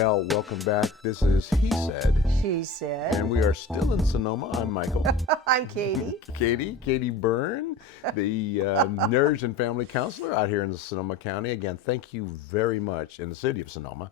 Well, welcome back. This is He Said, She said. and we are still in Sonoma. I'm Michael. I'm Katie. Katie Byrne, the marriage and family counselor out here in Sonoma County. Again, thank you very much, in the city of Sonoma.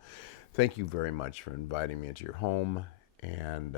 Thank you very much for inviting me into your home and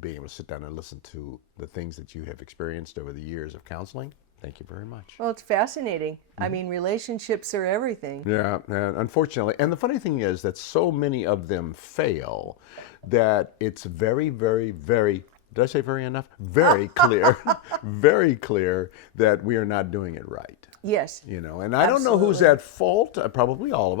being able to sit down and listen to the things that you have experienced over the years of counseling. Thank you very much. Well, it's fascinating. I mean, relationships are everything. Yeah, and unfortunately. And the funny thing is that so many of them fail that it's very, very, very, did I say very enough? Very clear, very clear that we are not doing it right. Yes. You know, and I don't know who's at fault, probably all of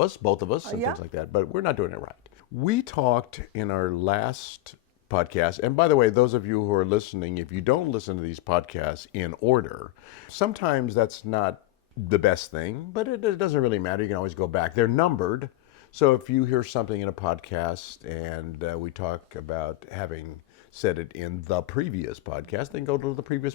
us, both of us, and things like that, but we're not doing it right. We talked in our last podcast, and by the way, those of you who are listening, if you don't listen to these podcasts in order, sometimes that's not the best thing, but it doesn't really matter. You can always go back. They're numbered, so if you hear something in a podcast and we talk about having said it in the previous podcast, then go to the previous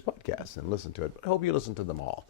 podcast and listen to it. I hope you listen to them all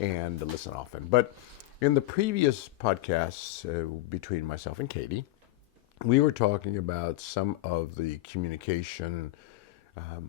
and listen often. But in the previous podcasts between myself and Katie, we were talking about some of the communication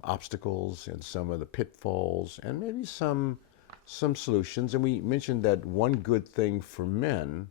obstacles and some of the pitfalls and maybe some solutions. And we mentioned that one good thing for men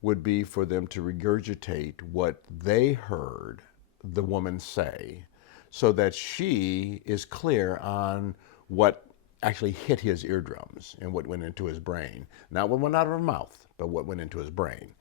would be for them to regurgitate what they heard the woman say so that she is clear on what actually hit his eardrums and what went into his brain. Not what went out of her mouth, but what went into his brain.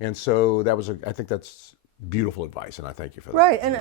And so that was, I think that's beautiful advice, and I thank you for that. Right, and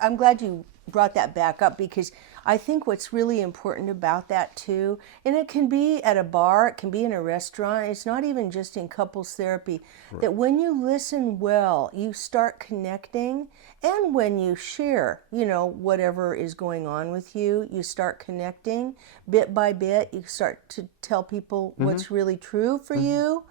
I'm glad you brought that back up, because I think what's really important about that too, and it can be at a bar, it can be in a restaurant, it's not even just in couples therapy, that when you listen well, you start connecting, and when you share, you know, whatever is going on with you, you start connecting bit by bit, you start to tell people what's really true for you,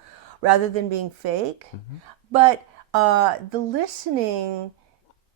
rather than being fake. But the listening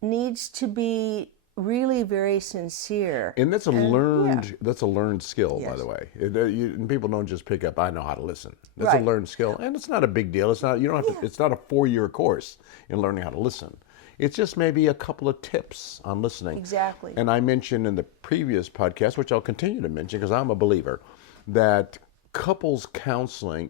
needs to be really very sincere, and that's a learned that's a learned skill, Yes. by the way. And people don't just pick up, I know how to listen. That's Right. a learned skill, and it's not a big deal. It's not, you don't have to, it's not a 4-year course in learning how to listen. It's just maybe a couple of tips on listening. Exactly. And I mentioned in the previous podcast, which I'll continue to mention because I'm a believer, that couples counseling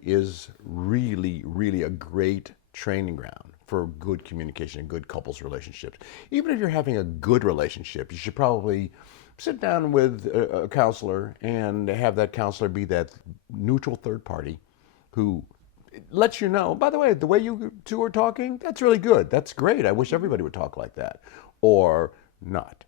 is really, really a great training ground for good communication and good couples relationships. Even if you're having a good relationship, you should probably sit down with a counselor and have that counselor be that neutral third party who lets you know, by the way you two are talking, that's really good. That's great. I wish everybody would talk like that. Or not.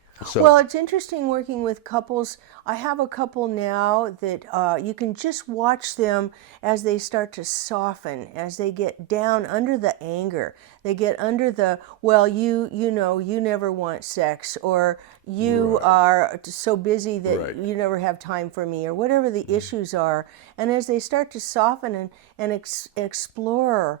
So, well, it's interesting working with couples. I have a couple now that you can just watch them as they start to soften, as they get down under the anger. They get under the, well, you know, you never want sex, or you are so busy that you never have time for me, or whatever the issues are. And as they start to soften and explore,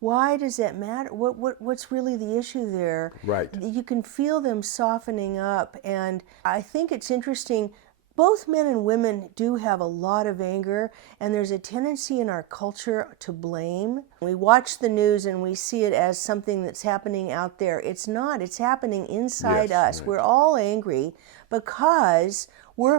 why does that matter? What's really the issue there? Right. You can feel them softening up, and I think it's interesting. Both men and women do have a lot of anger, and there's a tendency in our culture to blame. We watch the news and we see it as something that's happening out there. It's not. It's happening inside us. We're all angry because we're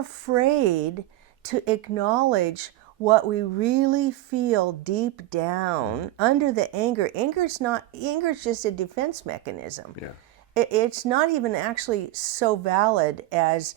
afraid to acknowledge what we really feel deep down under the anger. Anger is just a defense mechanism. Yeah. It's not even actually so valid as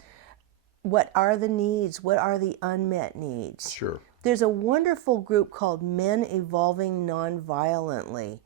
what are the needs, what are the unmet needs. Sure. There's a wonderful group called Men Evolving Nonviolently.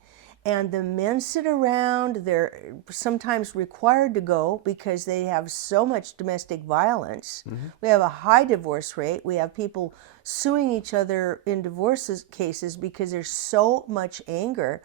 And the men sit around, they're sometimes required to go because they have so much domestic violence. We have a high divorce rate. We have people suing each other in divorce cases because there's so much anger.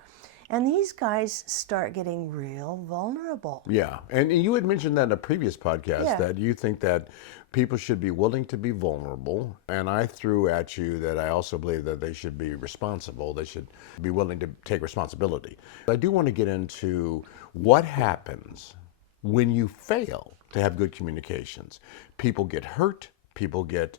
And these guys start getting real vulnerable. Yeah, and you had mentioned that in a previous podcast that you think that people should be willing to be vulnerable, and I threw at you that I also believe that they should be responsible. They should be willing to take responsibility. I do want to get into what happens when you fail to have good communications. People get hurt, People get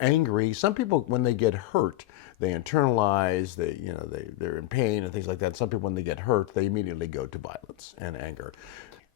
angry. Some people, when they get hurt, they internalize. They're in pain and things like that. Some people, when they get hurt, they immediately go to violence and anger.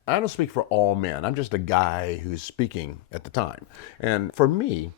I don't speak for all men. I'm just a guy who's speaking at the time. And for me,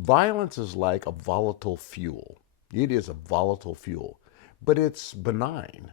violence is like a volatile fuel. It is a volatile fuel, but it's benign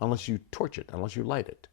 unless you torch it, unless you light it.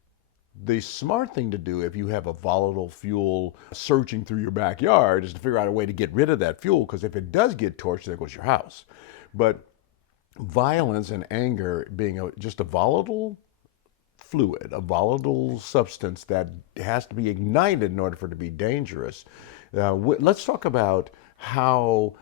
The smart thing to do if you have a volatile fuel surging through your backyard is to figure out a way to get rid of that fuel, because if it does get torched, there goes your house. But violence and anger being just a volatile fluid, a volatile substance that has to be ignited in order for it to be dangerous. Let's talk about how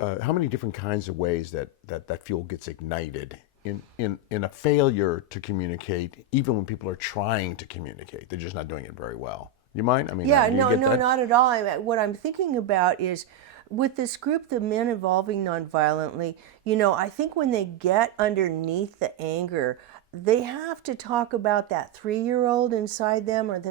many different kinds of ways that fuel gets ignited in a failure to communicate, even when people are trying to communicate. They're just not doing it very well. You mind? I mean, yeah, do you no, get no, that? not at all. What I'm thinking about is with this group, the men evolving nonviolently, I think when they get underneath the anger, they have to talk about that 3-year-old inside them, or the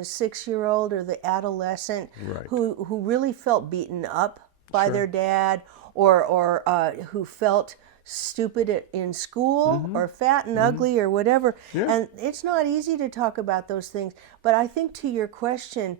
6-year-old, or the adolescent Right. who really felt beaten up by their dad, or who felt stupid in school, or fat and ugly, or whatever. Yeah. And it's not easy to talk about those things. But I think, to your question,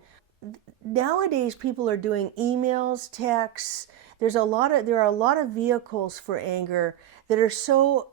nowadays people are doing emails, texts. There are a lot of vehicles for anger that are so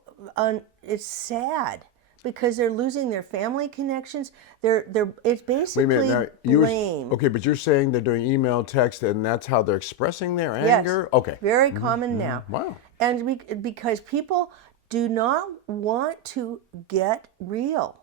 it's sad, because they're losing their family connections. It's basically Wait a minute, blame. okay, but you're saying they're doing email, text, and that's how they're expressing their anger? Yes. Okay. Very common now. Wow. And because people do not want to get real.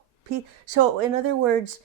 So in other words,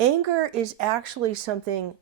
anger is actually something,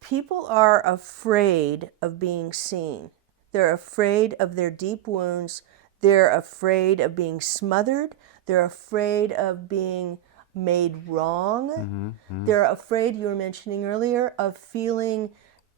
people are afraid of being seen. They're afraid of their deep wounds. They're afraid of being smothered. They're afraid of being made wrong. They're afraid, you were mentioning earlier, of feeling,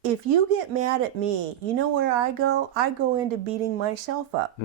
if you get mad at me, you know where I go? I go into beating myself up.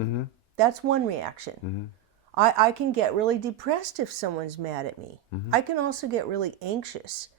That's one reaction. I can get really depressed if someone's mad at me. I can also get really anxious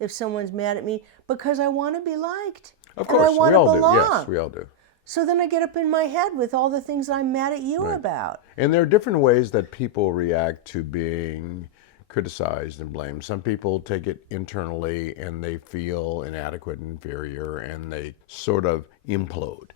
if someone's mad at me, because I want to be liked. Of course, and I want we all to do. belong. Yes, we all do. So then I get up in my head with all the things I'm mad at you about. And there are different ways that people react to being criticized and blamed. Some people take it internally and they feel inadequate and inferior and they sort of implode.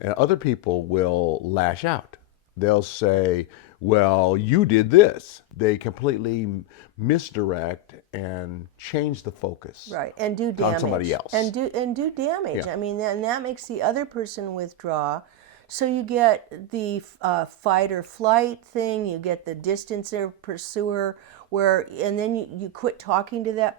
And other people will lash out. They'll say, well, you did this. They completely misdirect and change the focus. Right, and do damage. On somebody else. And do damage. Yeah. I mean, and that makes the other person withdraw. So you get the fight or flight thing, you get the distancer pursuer, and then you quit talking to that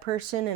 person,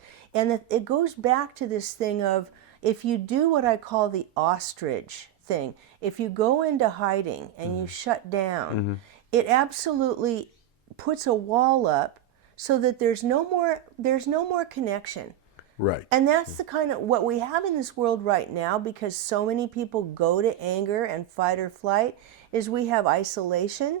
and it goes back to this thing of, if you do what I call the ostrich thing, if you go into hiding and you shut down, it absolutely puts a wall up so that there's no more connection. Right. And that's the kind of what we have in this world right now, because so many people go to anger and fight or flight, is we have isolation.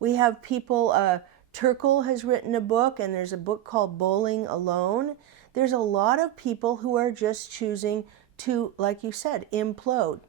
We have people, Turkle has written a book, and there's a book called Bowling Alone. There's a lot of people who are just choosing to, like you said, implode.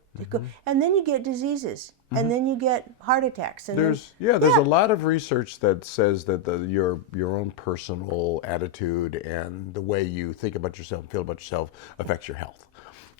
And then you get diseases, and then you get heart attacks. And There's a lot of research that says that your own personal attitude and the way you think about yourself and feel about yourself affects your health.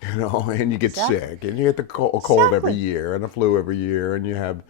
And you get sick, and you get the cold every year and a flu every year, and you have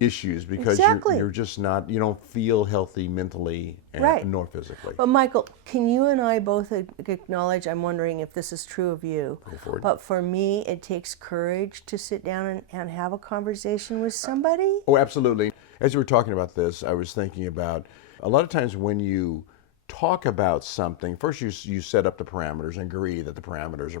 issues because you're just not, you don't feel healthy mentally nor physically. But Michael, can you and I both acknowledge, I'm wondering if this is true of you, Go for it. but for me, it takes courage to sit down and have a conversation with somebody? Oh, absolutely. As you were talking about this, I was thinking about a lot of times when you talk about something, first you set up the parameters and agree that the parameters are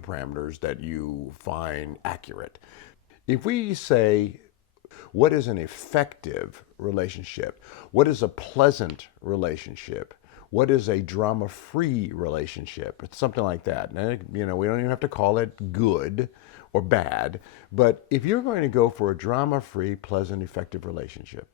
parameters that you find accurate. If we say, what is an effective relationship? What is a pleasant relationship? What is a drama-free relationship? It's something like that. And, we don't even have to call it good or bad. But if you're going to go for a drama-free, pleasant, effective relationship,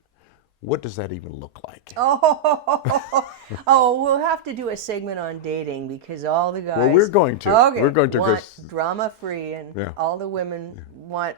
what does that even look like? Oh, we'll have to do a segment on dating because all the guys. Well, we're going to. Okay, We're going to want 'cause- drama-free, and Yeah. all the women want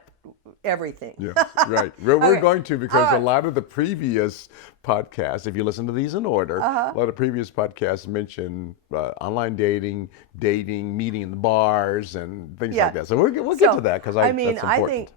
everything. Yeah, right. We're Okay. going to, because All right. a lot of the previous podcasts, if you listen to these in order, a lot of previous podcasts mention online dating, meeting in the bars, and things Yeah. like that. So we'll get to that because that's important. I think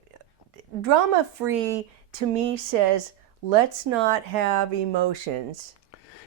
drama-free to me says let's not have emotions.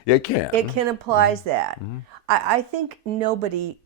Yeah, it can. It can apply that. I think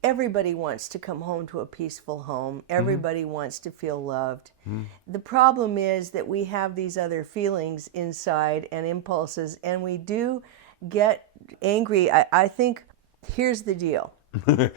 everybody wants to come home to a peaceful home. Everybody wants to feel loved. The problem is that we have these other feelings inside and impulses, and we do get angry. I think here's the deal.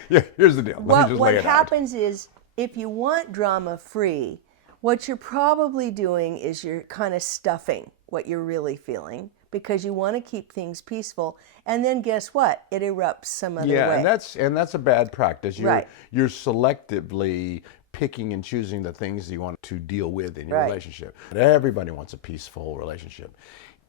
Yeah, here's the deal. Let me just lay What it out. happens is if you want drama free, what you're probably doing is you're kind of stuffing what you're really feeling because you want to keep things peaceful, and then guess what? It erupts some other way. Yeah, and that's a bad practice. Right. You're selectively picking and choosing the things you want to deal with in your Right. relationship. Everybody wants a peaceful relationship.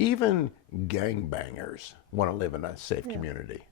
Even gangbangers want to live in a safe community.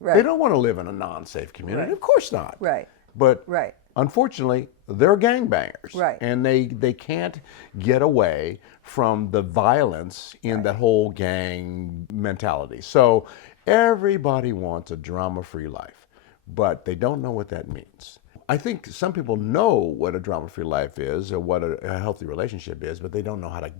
Right. They don't want to live in a non-safe community. Right. Of course not. Right. But Right. unfortunately, they're gangbangers. Right. And they can't get away from the violence in that whole gang mentality. So everybody wants a drama-free life, but they don't know what that means. I think some people know what a drama-free life is or what a healthy relationship is, but they don't know how to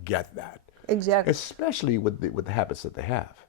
get that. Exactly. Especially with the habits that they have.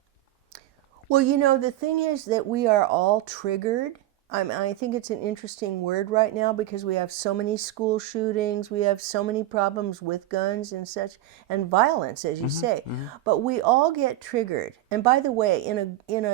Well, the thing is that we are all triggered. I think it's an interesting word right now because we have so many school shootings, we have so many problems with guns and such, and violence, as you say. But we all get triggered. And by the way, in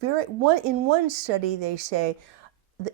one study, they say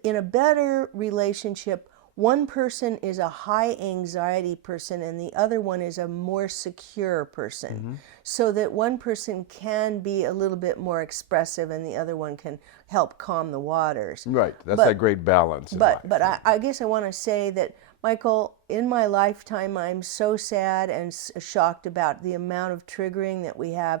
in a better relationship, one person is a high anxiety person and the other one is a more secure person. So that one person can be a little bit more expressive and the other one can help calm the waters. Right. That's that great balance. in life. But I guess I want to say that, Michael, in my lifetime, I'm so sad and shocked about the amount of triggering that we have,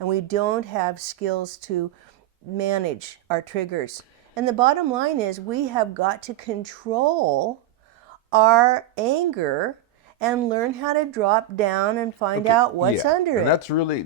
and we don't have skills to manage our triggers. And the bottom line is we have got to control our anger and learn how to drop down and find out what's under it. And that's really,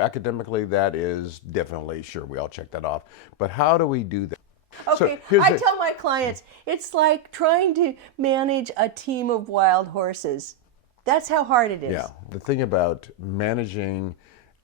academically, that is definitely, sure, we all check that off. But how do we do that? Okay, I tell my clients, it's like trying to manage a team of wild horses. That's how hard it is. Yeah, the thing about managing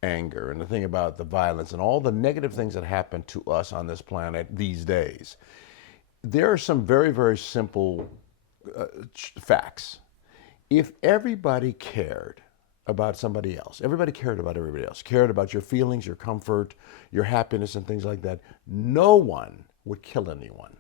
anger and the thing about the violence and all the negative things that happen to us on this planet these days, there are some very, very simple facts. If everybody cared about somebody else, everybody cared about everybody else, cared about your feelings, your comfort, your happiness and things like that, no one would kill anyone.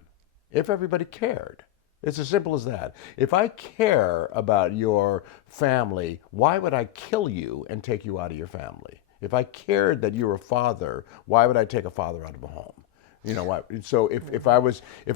If everybody cared. It's as simple as that. If I care about your family, why would I kill you and take you out of your family? If I cared that you're a father, why would I take a father out of a home? Why? So if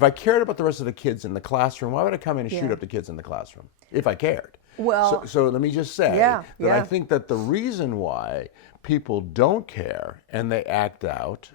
I cared about the rest of the kids in the classroom, why would I come in and shoot up the kids in the classroom? If I cared. Well, so let me just say that I think that the reason why people don't care and they act out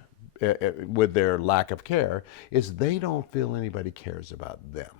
with their lack of care is they don't feel anybody cares about them.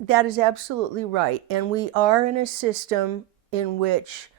That is absolutely right. And we are in a system in which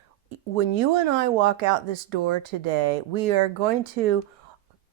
when you and I walk out this door today, we are going to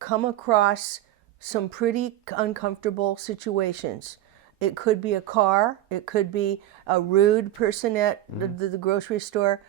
come across some pretty uncomfortable situations. It could be a car, it could be a rude person at the grocery store,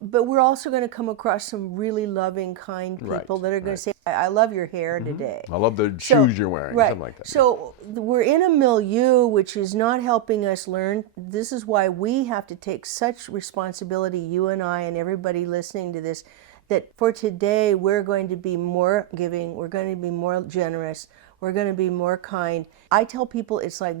but we're also going to come across some really loving, kind people that are going to say, I love your hair today. I love the shoes you're wearing, something like that. So we're in a milieu which is not helping us learn. This is why we have to take such responsibility, you and I and everybody listening to this, that for today we're going to be more giving, we're going to be more generous, we're going to be more kind. I tell people it's like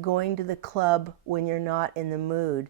going to the club when you're not in the mood.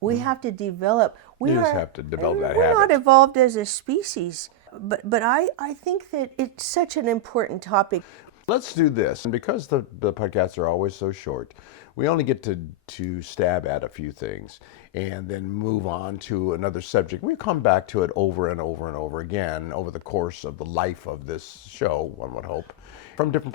We have to develop. You just have to develop that habit. We're not evolved as a species, but I think that it's such an important topic. Let's do this. And because the podcasts are always so short, we only get to stab at a few things and then move on to another subject. We come back to it over and over and over again over the course of the life of this show, one would hope, from different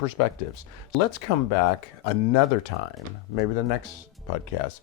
perspectives. Let's come back another time, maybe the next podcast.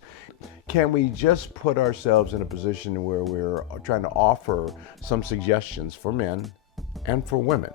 Can we just put ourselves in a position where we're trying to offer some suggestions for men and for women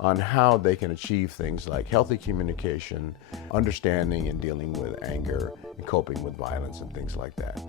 on how they can achieve things like healthy communication, understanding and dealing with anger, and coping with violence and things like that,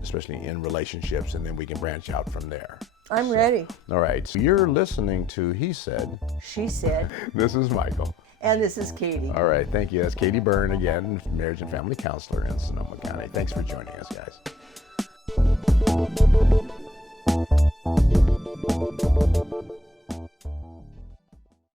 especially in relationships, and then we can branch out from there. I'm ready. All right, so you're listening to He Said. She Said. This is Michael. And this is Katie. All right, thank you. That's Katie Byrne again, marriage and family counselor in Sonoma County. Thanks for joining us, guys.